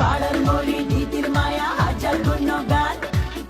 পাড়ার মোড়ে দিদির মায়া হাজার গুণগান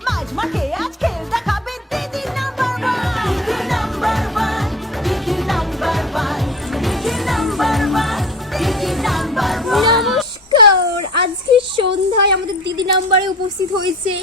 মাঝ মাঠে আজ খেল দেখাবে দিদি নাম্বার ওয়ান দিদি নাম্বার ওয়ান দিদি নাম্বার ওয়ান দিদি নাম্বার ওয়ান দিদি নাম্বার ওয়ান। নমস্কার, আজকে সন্ধ্যায় আমাদের দিদি নাম্বারে উপস্থিত হয়েছে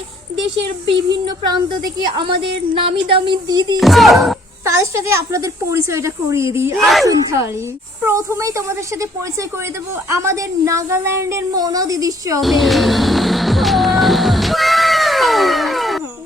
দেশের বিভিন্ন প্রান্ত থেকে আমাদের নামি দামি দিদি। তাদের সাথে আপনাদের পরিচয়টা করিয়ে দিই, আসুন তাহলে। প্রথমেই তোমাদের সাথে পরিচয় করে দেবো আমাদের নাগাল্যান্ডের মোনা দিদির সাথে।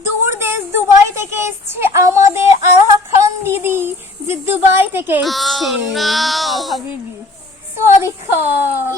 দূর দেশ দুবাই থেকে এসছে আমাদের আলাহা খান দিদি, যে দুবাই থেকে এসছে।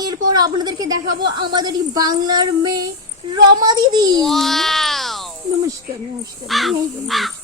এরপর আপনাদেরকে দেখাবো আমাদের বাংলার মেয়ে রমা দিদি। নমস্কার নমস্কার।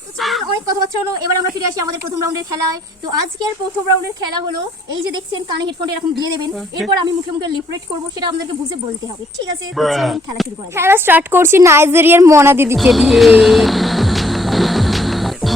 তো চলুন অনেক কথাবার্তা হলো, এবার আমরা ফিরে আসি আমাদের প্রথম রাউন্ডের খেলায়। তো আজকের প্রথম রাউন্ডের খেলা হলো এই যে দেখছেন, কানে হেডফোনটা এরকম দিয়ে দেবেন, এরপর আমি মুখে মুখে লিপরেট করবো, সেটা আপনাদেরকে বুঝে বলতে হবে, ঠিক আছে? চলুন খেলা শুরু করা যাক। খেলা স্টার্ট করছি নাইজেরিয়ার মোনা দিদিকে দিয়ে।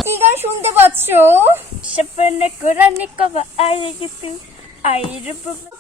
কি গান শুনতে পাচ্ছো?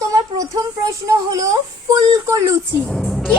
তোমার প্রথম প্রশ্ন হলো ফুলকো লুচি কি?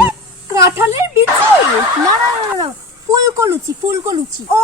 কাঁঠালের বিচি? না না না না, ফুলকো লুচি, ফুলকো লুচি। ও